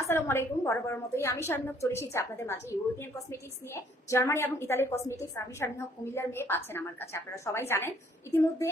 আসসালামু আলাইকুম। বরাবরের মতোই আমি শারমিন চলে এসেছি আপনাদের মাঝে ইউরোপিয়ান কসমেটিক্স নিয়ে। জার্মানি এবং ইতালির কসমেটিক্স আমি শারমিন কুমিল্লার মেয়ে পাচ্ছেন আমার কাছে। আপনারা সবাই জানেন ইতিমধ্যে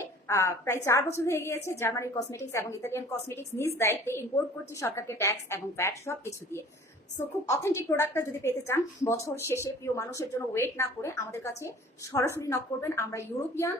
প্রায় 4 বছর হয়ে গিয়েছে জার্মানির কসমেটিক্স এবং ইতালিয়ান কসমেটিক্স নিজ দায়িত্বে ইম্পোর্ট করছে সরকারকে ট্যাক্স এবং ভ্যাট সব কিছু দিয়ে। সো খুব অথেন্টিক প্রোডাক্টটা যদি পেতে চান বছর শেষে প্রিয় মানুষের জন্য ওয়েট না করে আমাদের কাছে সরাসরি নক করবেন। আমরা ইউরোপিয়ান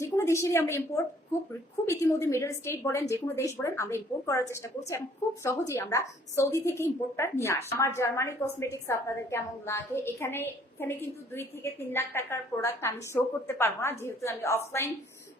যে কোনো দেশেরই আমরা ইম্পোর্ট খুব খুব ইতিমধ্যে মিডল স্টেট বলেন যে কোনো দেশ বলেন আমরা ইম্পোর্ট করার চেষ্টা করছি এবং খুব সহজেই আমরা সৌদি থেকে ইম্পোর্টটা নিয়ে আসি। আমার জার্মানি কসমেটিক্স আপনাদের কেমন লাগে এখানে এখানে কিন্তু 2 থেকে 3 লাখ টাকার প্রোডাক্ট আমি শো করতে পারবো না, যেহেতু আমি অফলাইন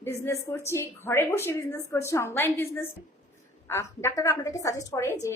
বিজনেস করছি, ঘরে বসে বিজনেস করছি, অনলাইন বিজনেস। ডাক্তাররা আপনাদেরকে সাজেস্ট করে যে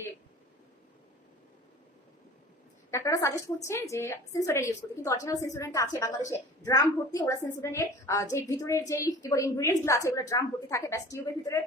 ডাক্তাররা সাজেস্ট করছে যে সেন্সোডেন ইউজ করতে, কিন্তু অরিজিনাল সেন্সোডেনটা আছে বাংলাদেশে ড্রাম ভর্তি। ওরা সেন্সোডেনের যে ভিতরের যে কেবল ইনগ্রিডিয়েন্টস গুলো আছে ওগুলো ড্রাম ভর্তি থাকে, ব্যাস টিউবের ভিতরে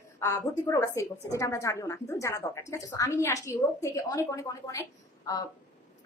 ভর্তি করে ওরা সেল করছে, যেটা আমরা জানিও না, কিন্তু জানা দরকার। ঠিক আছে, তো আমি নিয়ে আসছি ইউরোপ থেকে অনেক অনেক অনেক অনেক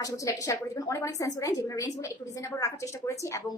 আশা করছি একটা শেয়ার করে দেবেন অনেক অনেক সেন্সোডেন, যেগুলো রেঞ্জ গুলো একটু রিজনেবল রাখার চেষ্টা করেছি এবং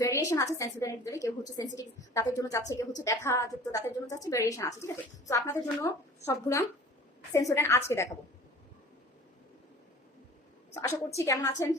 ভেরিয়েশন আছে সেন্সোডেনের ভিতরে। কেউ হচ্ছে সেন্সিটিভ দাঁতের জন্য চাচ্ছে, কেউ হচ্ছে দেখাযুক্ত দাঁতের জন্য চাচ্ছে, ভেরিয়েশন আছে। ঠিক আছে, তো আপনাদের জন্য সবগুলো সেন্সোডেন আজকে দেখাবো। আশা করছি কেমন আছেন,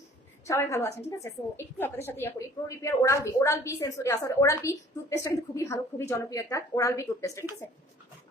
সবাই ভালো আছেন। ঠিক আছে, তো একটু আপনাদের সাথে ইয়া করি। Pro repair oral B sensory আসলে ওরাল বি টুথপেস্টটা কিন্তু খুবই ভালো, খুবই জনপ্রিয় একটা ওরাল বি টুথপেস্ট। ঠিক আছে,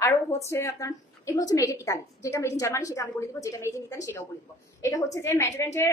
আরো হচ্ছে আপনার এগুলো হচ্ছে মেড ইন ইতালি, যেটা মেড ইন জার্মানি সেটা আমি বলে দিব, যেটা মেড ইন ইতালি সেটাও বলে দিব। এটা হচ্ছে যে ম্যাজরেন্টের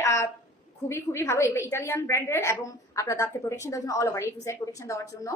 খুবই খুবই ভালো, এগুলো ইতালিয়ান ব্র্যান্ডের এবং আপনার দাঁতকে প্রোটেকশন দেওয়ার জন্য all over two side protection দেওয়ার জন্য।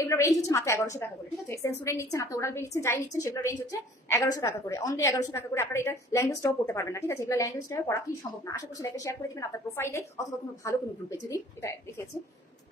এগুলো রেঞ্জ হচ্ছে মাত্র 1100 টাকা করে। ঠিক আছে, সেন্সোডেন নিচ্ছেন আপনি, ওরাল বি নিচ্ছেন, যাই নিচ্ছেন সেগুলো রেঞ্জ হচ্ছে 1100 টাকা করে, অনলি 1100 টাকা করে। আপনারা এটা ল্যাঙ্গুয়েজটাও করতে পারবেন না। ঠিক আছে, এগুলো ল্যাঙ্গুয়েজটাও করা কি সম্ভব না। আশা করছি লাইভে শেয়ার করে দিবেন আপনার প্রোফাইলে অথবা কোনো ভালো কোনো গ্রুপে, যদি এটা দেখেছি।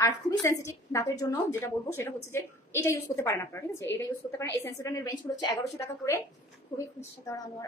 আর খুবই সেন্সিটিভ দাঁতের জন্য যেটা বলবো সেটা হচ্ছে যে এটা ইউজ করতে পারেন আপনারা। ঠিক আছে, এটা ইউজ করতে পারেন। এই সেন্সোডেনের রেঞ্জ হচ্ছে 1100 টাকা করে। খুবই খুশি।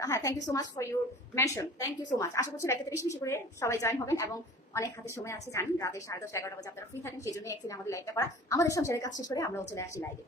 হ্যাঁ, thank you so much for your mention, thank you so much. আশা করছি লাইভটাতে বেশি বেশি করে সবাই জয়েন হবেন এবং অনেক হাতে সময় আছে জানি, রাতে 10:30 11টা বাজে আপনারা ফ্রি থাকেন, সেই জন্য অ্যাকচুয়ালি আমাদের লাইভটা করা। আমাদের সংসারের কাজ শেষ করে আমরাও চলে আসি লাইভে।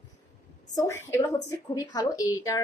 সো এগুলো হচ্ছে যে খুবই ভালো। এইটার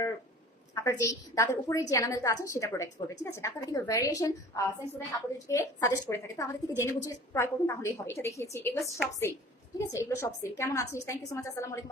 আপনার যেই দাঁতের উপরে যে এনামেলটা আছে সেটা প্রোটেক্ট করবে। ঠিক আছে, ডাক্তার কিন্তু ভেরিয়েশন সেন্সোডেন আপনাদেরকে সাজেস্ট করে থাকে, তো আমাদের থেকে জেনে বুঝে ট্রাই করুন, তাহলেই হবে। এটা দেখিয়েছি, এগুলো সব সেল। ঠিক আছে, এগুলো সব সেল। কেমন আছিস, থ্যাংক ইউ সো মাচ। আসসালামু আলাইকুম।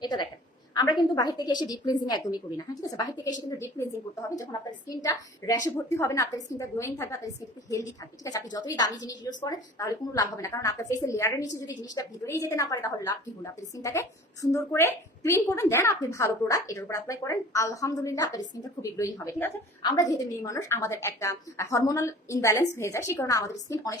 এটা দেখেন, আমরা কিন্তু বাহির থেকে এসে ডিপ ক্লিনজিং একদমই করি না। হ্যাঁ, ঠিক আছে, বাহির থেকে এসে কিন্তু ডিপ ক্লিনজিং করতে হবে যখন আপনার স্কিনটা র্যাশে ভর্তি হবে না, আপনার স্কিনটা গ্লোয়িং থাকবে, আপনার স্কিনটা হেলদি থাকবে। ঠিক আছে, আপনি যতই দামি জিনিস ইউজ করেন তাহলে কোনো লাভ হবে না, কারণ আপনার ফেসের লেয়ারের নিচে যদি জিনিসটা ভিতরেই যেতে না পারে তাহলে লাভ কি হলো। আপনার স্কিনটাকে সুন্দর করে ক্লিন করবেন, দেন আপনি ভালো প্রোডাক্ট এটার উপর অ্যাপ্লাই করেন, আলহামদুলিল্লাহ আপনার স্কিনটা খুবই গ্লোয়িং হবে। ঠিক আছে, আমরা যেহেতু মেয়ে মানুষ, আমাদের একটা হরমোনাল ইনব্যালেন্স হয়ে যায়, সেই কারণে আমাদের স্কিন অনেক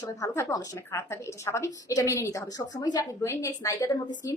সময় ভালো থাকবে, অনেক সময় খারাপ থাকবে, এটা স্বাভাবিক, এটা মেনে নিতে হবে। সবসময় যে আপনি গ্লোয়িংনেস নায়িকাদের মধ্যে স্কিন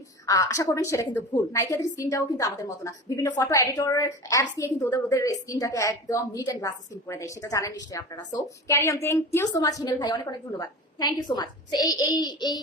আশা করবেন সেটা কিন্তু ভুল। নায়িকাদের স্কিনটাও কিন্তু আমাদের মতো না, বিভিন্ন ফটো এডিটরের অ্যাপস দিয়ে কিন্তু ওদের স্কিনটাকে একদম নিট এন্ড গ্লাস স্কিন করে দেয়, সেটা জানেন নিশ্চয়ই আপনারা। So carry on, thank you so much Himel ভাই, অনেক অনেক ধন্যবাদ, থ্যাংক ইউ সো মাচ। এই এই এই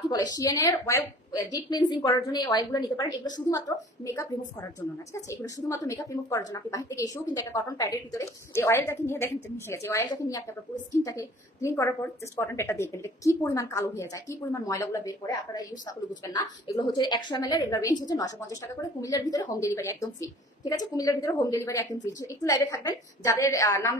কি বলে শিয়েনের ওয়েব ডিপ ক্লিনজিং করার জন্য এই অয়েলগুলো নিতে পারেন। এগুলো শুধুমাত্র মেকআপ রিমুভ করার জন্য না। ঠিক আছে, এগুলো শুধুমাত্র মেকআপ রিমুভ করার জন্য। আপনি বাহির থেকে এসেও কিন্তু একটা কটন প্যাডের ভিতরে এই অয়েলটাকে নিয়ে দেখেন মিশে গেছে, অয়েলটাকে নিয়ে আপনার পুরো স্কিনটাকে ক্লিন করার পর জাস্ট কটন প্যাডটা দেখবেন এটা কি পরিমাণ কালো হয়ে যায়, কি পরিমাণ ময়লাগুলো বের করে। আপনারা ইউজ তাহলে বুঝবেন না। এগুলো হচ্ছে 100 ml এর, এগুলো রেঞ্জ হচ্ছে 950 টাকা করে। কুমিল্লার ভিতরে হোম ডেলিভারি একদম ফ্রি। ঠিক আছে, কুমিল্লার ভিতরে হোম ডেলিভারি একদম ফ্রি। একটু লাইভে থাকবেন, যাদের নাম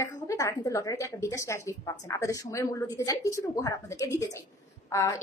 লেখা হবে তারা কিন্তু লটারিতে একটা বিদেশ ক্যাশ গিফট পাচ্ছেন। আপনাদের সময়ের মূল্য দিতে চাই, কিছুটা উপহার আপনাদেরকে দিতে চাই,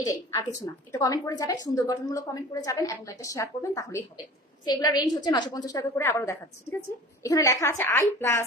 এটাই, আর কিছু না। একটু কমেন্ট করে যাবেন, সুন্দর গঠনমূলক কমেন্ট করে যাবেন এবং একটা শেয়ার করবেন, তাহলেই হবে। সেগুলোর রেঞ্জ হচ্ছে 950 টাকা করে। আবারও দেখাচ্ছি। ঠিক আছে, এখানে লেখা আছে I plus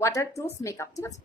water proof makeup. ঠিক আছে,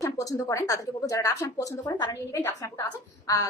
শ্যাম্পু পছন্দ করেন তাদেরকে বলবো, যারা ডাব শ্যাম্পু পছন্দ করেন তারা নিয়ে নেবেন। ডাব শ্যাম্পুটা আছে,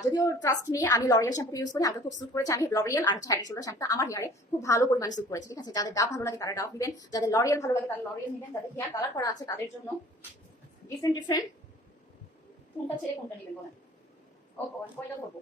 যদিও ট্রাস্ট নিয়ে আমি লরিয়াল শ্যাম্পু ইউজ করি, আমাকে খুব স্যুট করেছে। আমি লরিয়াল আর হেড শোল্ডার শ্যাম্পুটা আমার হেয়ারে খুব ভালো পরিমাণে স্যুট করেছে। ঠিক আছে, যাদের ডাব ভালো লাগে তারা ডাব নেবেন, যাদের লরিয়াল ভালো লাগে তারা লরিয়াল নেবেন, যাদের হেয়ার কালার করা আছে তাদের জন্য ডিফারেন্ট ডিফারেন্ট কোনটা ছেড়ে কোনটা নেবেন বলেন। ও কয়টা করবো।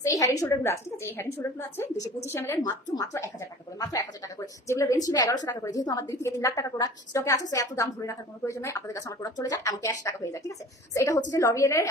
এই হেড এন্ড শোল্ডার গুলো আছে। ঠিক আছে, এই হেড এন্ড শোল্ডার গুলো আছে 225 ml এর, মাত্র 1000 টাকা করে, মাত্র 1000 টাকা করে। যেগুলো রেঞ্জ ছিল 1100 টাকা করে, যেহেতু আমার 2 থেকে 3 লাখ টাকা প্রোডাক্ট স্টকে আছে, সো এত দাম ধরে রাখার কোনো প্রয়োজন নেই। আপনাদের কাছে আমার প্রোডাক্ট চলে যায় এবং ক্যাশ টাকা হয়ে যায়। ঠিক আছে, সো এটা হচ্ছে যে লরিয়েলের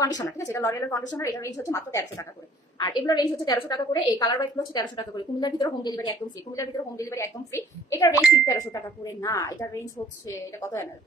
কন্ডিশনার। ঠিক আছে, এটা লরিয়েলের কন্ডিশনার, এটা রেঞ্জ হচ্ছে মাত্র 1300 টাকা করে। আর এগুলো রেঞ্জ হচ্ছে 1300 টাকা করে। এই কালার হোয়াইট গুলো হচ্ছে 1300 টাকা করে। কুমিল্লার ভিতরে হোম ডেলিভারি একদম ফ্রি, কুমিল্লার ভিতরে হোম ডেলিভারি একদম ফ্রি। এটার রেঞ্জ 1300 টাকা করে না, এটার রেঞ্জ হচ্ছে, এটা কত ml,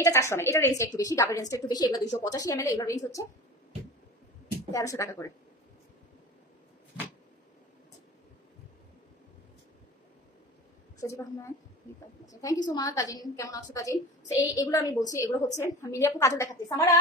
এটা 400 ml। এটা রেঞ্জটা একটু বেশি, ডাবল রেঞ্জটা একটু বেশি, এগুলো 285 ml, এগুলো রেঞ্জ হচ্ছে 1300 টাকা করে। Sajib Ahmed, thank you so much. Cousin, কেমন আছো কাজিন? এগুলো আমি বলছি, এগুলো হচ্ছে মিলিয়াপু কাজল দেখাচ্ছি। সামারা,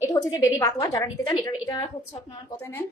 এটা হচ্ছে যে বেবি বাতওয়ার, যারা নিতে চান এটা এটা হচ্ছে আপনার কত ml,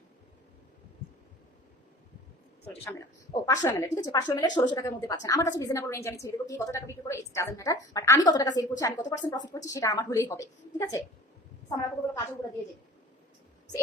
সরি সামনে না, ও 500 ml, ঠিক আছে 500 ml 1600 টাকার মধ্যে পাচ্ছেন। আমার কাছে রিজনেবল রেঞ্জ, আমি ছেড়ে দেবো কি কত টাকা বিক্রি করে, ইট ডাজন্ট ম্যাটার, বাট আমি কত টাকা সেল করছি, আমি কত % প্রফিট করছি সেটা আমার হলেই হবে, ঠিক আছে। আমরা কতগুলো কাজলগুলো দিয়ে দিই,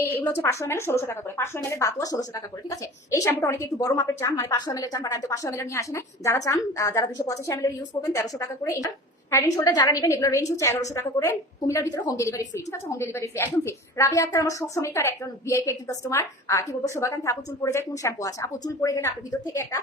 এইগুলো হচ্ছে 500 ml 1600 টাকা করে, 500 ml বাতুয়া 1600 টাকা করে, ঠিক আছে। এই শ্যাম্পুটা অনেকে একটু বড় মাপের চান, মানে 500 ml চান, বাট আমি তো 500 ml নিয়ে আসি না। যারা চান, যারা 285 ml ইউজ করবেন 1300 টাকা করে। এটা হেড এন্ড শোল্ডার যারা নেবেন, এগুলোর রেঞ্জ হচ্ছে 1100 টাকা করে। কুমিল্লার ভিতরে হোম ডেলিভারি ফ্রি, ঠিক আছে, হোম ডেলিভারি ফ্রি, একদম ফ্রি। রাবিয়া আক্তার আমার সবসময়কার একজন ভিআইপি একজন কাস্টমার। কি বলবো, শোভাকাঙ্ক্ষী আপু চুল পড়ে যায়, কোন শ্যাম্পু আছে আপু? চুল পড়ে গেলে আপনি ভিতর থেকে একটা,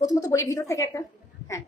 প্রথমত বলি ভিতর থেকে একটা, হ্যাঁ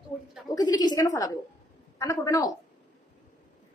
ওকে দিলে কি কেন ফলাবে, ও রান্না করবে না,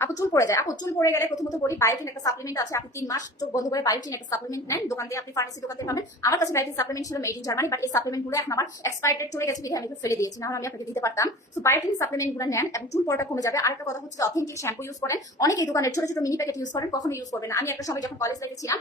আপু চুল পড়ে যায়, আপু চুল পড়ে গেলে প্রথমত বলি বায়োটিন একটা সাপ্লিমেন্ট আছে, আপনি 3 মাস চোখ বন্ধ করে বায়োটিন একটা সাপ্লিমেন্ট নেন, দোকান থেকে আপনি ফার্মেসি দোকান থেকে পাবেন। আমার কাছে বায়োটিন সাপ্লিমেন্ট ছিল মেড ইন জার্মানি, বাট এই সাপ্লিমেন্ট গুলো এখন আমার এক্সপায়ার ডেট চলে গেছে, বিধায় আমি ফেলে দিয়েছি, না হলে আমি আপনাকে দিতে পারতাম। সো বায়োটিন সাপ্লিমেন্ট গুলো নেন এবং চুল পড়াটা কমে যাবে। আরেকটা কথা হচ্ছে অথেন্টিক শ্যাম্পু ইউজ করেন, অনেকে এই দোকানের ছোট ছোট মিনি প্যাকেট ইউজ করেন, কখনো ইউজ করবেন না। আমি একটা সময় যখন কলেজ লাইফে ছিলাম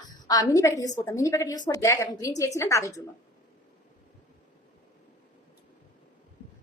মিনি প্যাকেট ইউজ করতাম, মিনি প্যাকেট ইউজ করে ব্ল্যাক এবং গ্রিন চেয়েছিলেন তাদের জন্য।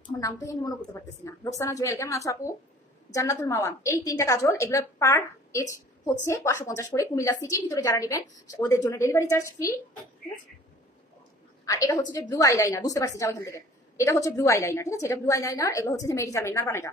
আমার নামটাই আমি মনে করতে পারতেছি না। রোকসানা জুয়েল কেমন আছো আপু? জান্নাতুল মাওয়া, এই 3টা কাজল, এগুলো পার এজ হচ্ছে 550 করে। কুমিল্লা সিটির ভিতরে যারা নেবেন ওদের জন্য ডেলিভারি চার্জ ফ্রি। আর এটা হচ্ছে যে ব্লু আইলাইনার, বুঝতে পারছি যাও এখান থেকে, এটা হচ্ছে ব্লু আইলাইনার, ঠিক আছে, এটা ব্লু আইলাইনার, এগুলো হচ্ছে যে মেড ইন জার্মানি, নারবানাটা।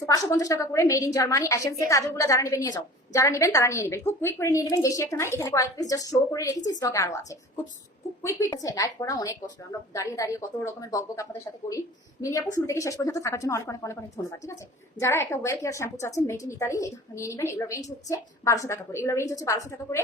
তো 550 টাকা করে মেড ইন জার্মানি। অ্যাসেন্সের কাজলগুলো যারা নেবেন নিয়ে যাও, যারা নেবেন তারা নিয়ে নেবেন, খুব কুইক করে নিয়ে নেবেন, বেশি একটা নাই, এখানে কয়েক পিস জাস্ট শো করে রেখেছি, স্টকে আরো আছে, খুব খুব কুইক আছে। লাইভ করা অনেক কষ্ট, আমরা দাঁড়িয়ে দাঁড়িয়ে কত রকমের বকবক আপনাদের সাথে করি। মিলি আপু শুরু থেকে শেষ পর্যন্ত থাকার জন্য অনেক অনেক অনেক অনেক ধন্যবাদ, ঠিক আছে। যারা একটা ওয়েল কেয়ার শ্যাম্পু চাচ্ছেন মেড ইন ইতালি, নিয়ে নেবেন, এগুলো রেঞ্জ হচ্ছে 1200 টাকা করে, এগুলো রেঞ্জ হচ্ছে 1200 টাকা করে।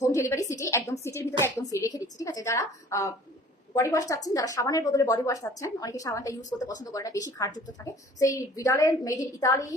হোম ডেলিভারি সিটি, একদম সিটির ভিতরে একদম ফ্রি রেখে দিচ্ছি, ঠিক আছে। যারা বডি ওয়াশ চাচ্ছেন, যারা সাবানের বদলে বডি ওয়াশ চাচ্ছেন, অনেকে সাবানটা ইউজ করতে পছন্দ করে না, বেশি খারযুক্ত থাকে, সেই ভিডালের মেড ইন ইতালি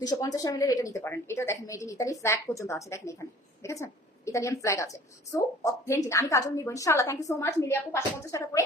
250 ml এটা নিতে পারেন। এটা দেখেন মেড ইন ইতালি ফ্ল্যাগ পর্যন্ত আছে, দেখেন এখানে দেখেছেন ইতালিয়ান ফ্ল্যাগ আছে। সো অথেন্টিক, আমি কাজল নিব ইনশাআল্লাহ। থ্যাংক ইউ সো মাচ মিলি আপু, 550 টাকা করে।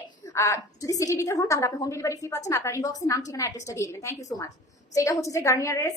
যদি সিটির ভিতরে হন তাহলে আপনি হোম ডেলিভারি ফ্রি পাচ্ছেন, আপনার ইনবক্সে নাম ঠিকানা অ্যাড্রেসটা দিয়ে দিবেন। Thank you so much. সেটা হচ্ছে যে গার্নিয়ারের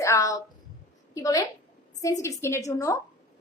কি বলে সেনসিটিভ স্কিনের জন্য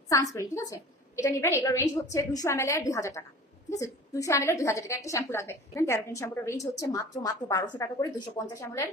সানস্ক্রিন, ঠিক আছে, এটা নেবেন। এগুলো রেঞ্জ হচ্ছে 200 ml এর 2000 টাকা, ঠিক আছে, 200 ml এর 2000 টাকা। একটা শ্যাম্পু লাগবে, ক্যারাটিন শ্যাম্পুটার রেঞ্জ হচ্ছে মাত্র 1200 টাকা করে। 250 ml এর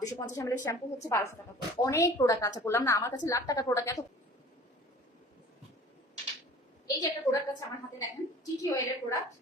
250 ml এর শ্যাম্পু হচ্ছে 1200 টাকা করে। অনেক প্রোডাক্ট আছে, বললাম না আমার কাছে লাখ টাকা প্রোডাক্ট এত। এই যে একটা প্রোডাক্ট আছে আমার হাতে, দেখেন টিটি অয়েলের প্রোডাক্ট,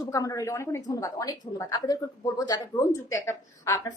শুভকামনা রইল, অনেক অনেক ধন্যবাদ, অনেক ধন্যবাদ। আপনাদেরকে বলবো যাদের ব্রোন যুক্ত একটা আপনার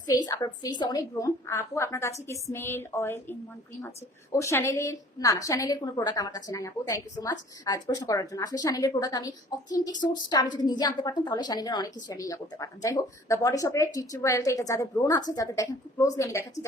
ফেসে অনেক ব্রোন, আপু আপনার কাছে কি smell oil in one cream আছে? ও শ্যানেলের, না শ্যানেলের কোনো প্রোডাক্ট আমার কাছে নাই আপু। থ্যাংক ইউ সো মাচ প্রশ্ন করার জন্য। আসলে শ্যানেলের প্রোডাক্ট আমি অথেন্টিক সোর্সটা আমি যদি নিজে আনতে পারতাম তাহলে শ্যানেলের অনেক কিছু আমি করতে পারতাম। যাই হোক, দ্য বডি শপের টিটি অয়েলটা, এটা যাদের ব্রোন আছে, যাদের দেখেন খুব ক্লোজলি আমি দেখাচ্ছি,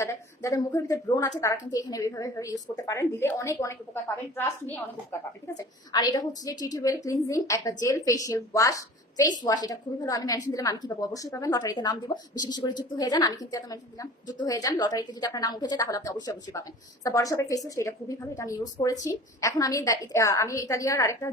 যাদের মুখের ভিতরে ব্রোন আছে তারা কিন্তু এখানে এইভাবে ইউজ করতে পারেন, দিলে অনেক অনেক উপকার পাবেন, ট্রাস্ট নিয়ে অনেক উপকার পাবেন, ঠিক আছে। আর এটা হচ্ছে যে টিটি অয়েল ক্লিনজিং একটা gel facial wash, face wash, এটা খুবই ভালো। আমি মেনশন দিলাম, আমি কি পাবো? অবশ্যই পাবেন, লটারিতে নাম দিব, বেশি বেশি করে যুক্ত হয়ে যান। আমি কিন্তু এত মেনশন দিলাম, যুক্ত হয়ে যান, লটারিতে যদি আপনার নাম উঠে যায় তাহলে আপনি অবশ্যই অবশ্যই পাবেন। তো বডি শপের ফেস ওয়াশ এটা খুবই ভালো, এটা আমি ইউজ করেছি। এখন আমি ইতালিয়ার আরেকটা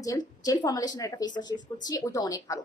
জেল ফর্মুলেশনের একটা ফেস ওয়াশ ইউজ করছি, ওইটা অনেক ভালো।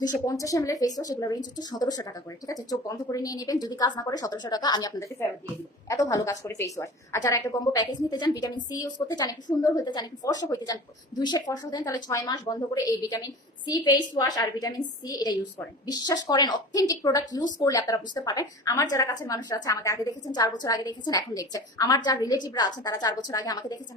250 ml ফেস ওয়াশ, এগুলো রেঞ্জ হচ্ছে 1700 টাকা করে, ঠিক আছে। চোখ বন্ধ করে নিয়ে নেবেন, যদি কাজ না করে 1700 টাকা আমি আপনাদেরকে ফেরত দিয়ে দিব, এত ভালো কাজ করে ফেস ওয়াশ। আর যারা একটা কম্বো প্যাকেজ নিতে চান, ভিটামিন সি ইউজ করতে চান, একটু সুন্দর হতে চান, একটু ফর্সা হতে চান, 2 শেড ফর্সা দেন, তাহলে 6 মাস বন্ধ করে এই ভিটামিন সি ফেস ওয়াশ আর ভিটামিন সি এটা ইউজ করেন। বিশ্বাস করেন, অথেন্টিক প্রোডাক্ট ইউজ করলে আপনারা বুঝতে পারবেন। আমার যারা কাছের মানুষরা আছে, আমাকে আগে দেখেছেন, 4 বছর আগে দেখেছেন, এখন দেখছেন। আমার যারা রিলেটিভরা আছেন তারা 4 বছর আগে আমাকে দেখেছেন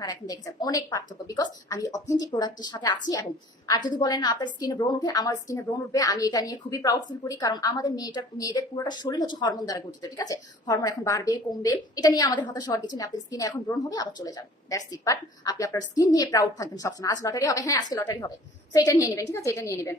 আর এখন দেখেছেন, অনেক পার্থক্য, বিকজ আমি অথেন্টিক প্রোডাক্টের সাথে আছি। এবং আর যদি বলেন না আপনার স্কিনে ব্রোন উঠে, আমার স্কিনে ব্রোন উঠবে, আমি এটা নিয়ে খুবই প্রাউড ফিল করি, কারণ আমাদের মেয়েদের পুরোটা শরীর হচ্ছে হরমোন দ্বারা গঠিত, ঠিক আছে। হরমোন এখন বাড়বে কমবে, এটা নিয়ে আমাদের হতাশ হওয়ার কিছু নেই। আপনার স্কিনে এখন ব্রোন হবে আবার চলে যাবে, দ্যাটস ইট। বাট আপনি আপনার স্কিন নিয়ে প্রাউড থাকবেন সবসময়। আজ লটারি হবে, হ্যাঁ আজকে লটারি হবে, তো এটা নিয়ে নেবেন, ঠিক আছে, এটা নিয়ে নেবেন।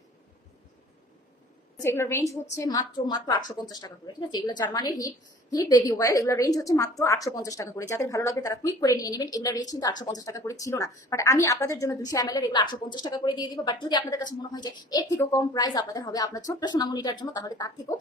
এগুলোর রেঞ্জ হচ্ছে মাত্র 850 টাকা করে, ঠিক আছে। এগুলো জার্মানির হিট বেবি অয়েল, এগুলো রেঞ্জ হচ্ছে মাত্র 850 টাকা করে। যাদের ভালো লাগবে তারা কুইক করে নিয়ে নেবেন। এগুলো রেঞ্জ কিন্তু 850 টাকা করে ছিল না, বাট আমি আপনাদের জন্য 200 ml এর এগুলো 850 টাকা করে দিয়ে দিব। বাট যদি আপনাদের কাছে মনে হয় যে এর থেকেও কম প্রাইস আপনাদের হবে আপনার ছোট্ট সোনামণিটার জন্য, তাহলে তার থেকেও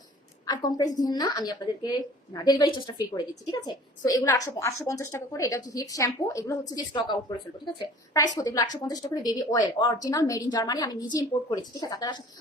আর কম প্রাইস দিন না, আমি আপনাদেরকে ডেলিভারি চার্জটা ফ্রি করে দিচ্ছি, ঠিক আছে। সো এগুলো 850 টাকা করে। এটা হচ্ছে হিট শ্যাম্পু, এগুলো হচ্ছে যে স্টক আউট করে ফেলবো, ঠিক আছে। প্রাইস কত? এগুলো 850 টাকা করে। Baby oil original made in Germany, আমি নিজে ইম্পোর্ট করেছি, ঠিক আছে।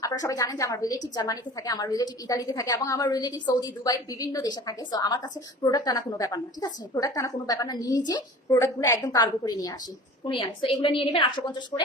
আপনারা সবাই জানেন যে আমার রিলেটিভ জার্মানিতে থাকে, আমার রিলেটিভ ইতালিতে থাকে, এবং আমার রিলেটিভ সৌদি, দুবাই, বিভিন্ন দেশে থাকে। সো আমার কাছে প্রোডাক্ট আনা কোনো ব্যাপার না, ঠিক আছে। প্রোডাক্ট আনা কোনো ব্যাপার না, নিজে প্রোডাক্টগুলো একদম কার্গো করে নিয়ে আসি, কোনে আনে। সো এগুলো নিয়ে নেবেন 850 করে।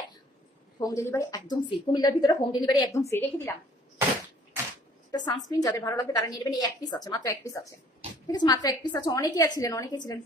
হোম ডেলিভারি একদম ফ্রি, কুমিল্লার ভিতরে হোম ডেলিভারি একদম ফ্রি রেখে দিলাম। সানস্ক্রিন যাদের ভালো লাগবে তারা নিয়ে নেবেন, এই এক পিস আছে, মাত্র এক পিস আছে। ঠিক আছে, মাত্র এক পিস আছে। অনেকেই ছিলেন।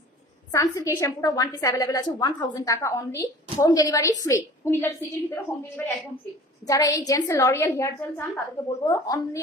সানসিল্ক এই শ্যাম্পুটা 1 পিস অ্যাভেলেবেল আছে 1000 টাকা only. Home delivery free, Comilla সিটির ভিতরে হোম ডেলিভারি একদম ফ্রি। যারা এই জেন্টস লরিয়াল হেয়ার জেল চান তাদেরকে বলবো অনলি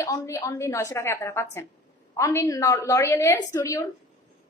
900 টাকায় আপনারা পাচ্ছেন। অনলি লরিয়ালের স্টুডিওর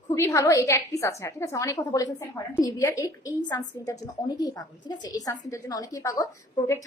খুবই ভালো, এটা এক পিস আছে। ঠিক আছে, অনেক কথা বলে ফেলছেন, নিভিয়ার এই সানস্ক্রিনটার জন্য অনেকেই পাগল। ঠিক আছে, এই সানস্ক্রিনটার জন্য অনেকেই পাগল। প্রোটেক্ট